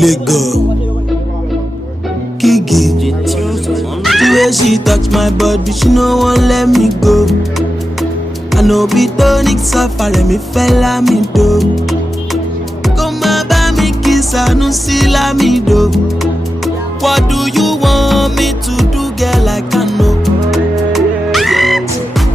Lagos. Kiki, the way she touch my body, she no wan let me go. I know be tonic safari, me fella me do. Come by me kiss, I no see la me do. What do you want me to do, girl? I can know.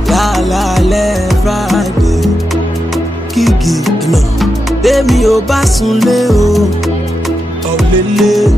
La la le Friday, Kiki, no. Demi o basunle o, olele.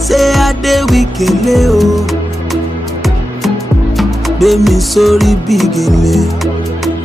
Say I dey wikele o. Demi sorry bigele.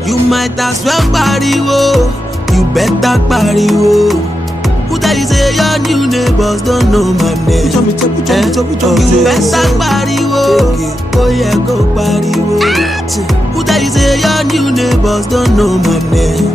You might as well pariwo, you better pariwo. Who tell you say your new neighbors don't know my name? You better pariwo, oh yeah go pariwo. Who tell you say your new neighbors don't know my name?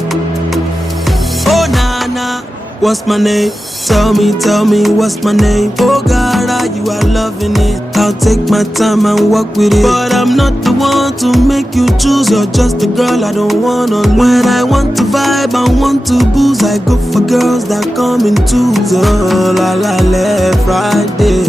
Oh Nana, what's my name? Tell me, what's my name? Oh God, you are loving it. I'll take my time and walk with it. But I'm not the one to make you choose. You're just a girl I don't wanna lose. When I want to vibe and want to booze, I go for girls that come in twos. Oh la la la Friday,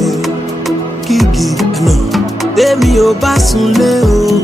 Kiki, no. Demi o basunle o,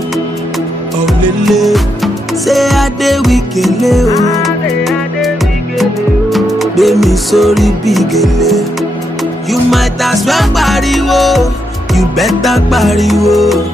oh lele. Say I dey wikele o. Demi sorry bigele. You might as well pariwo, you better pariwo.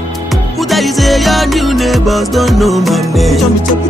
Who tell you say your new neighbors don't know my name? You better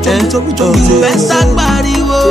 pariwo,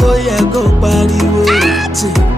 oh yeah go pariwo.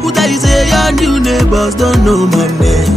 Who tell you say your new neighbors don't know my name?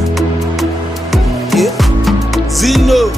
Yeah. Zino,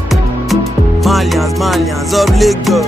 Malians of Lagos.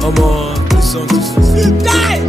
Come on, this song is die.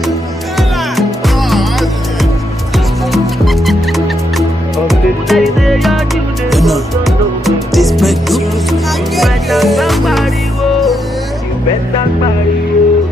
This bread you better pariwo.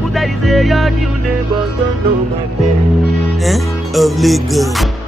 Who that is your new neighbors don't know my name? Of Lagos.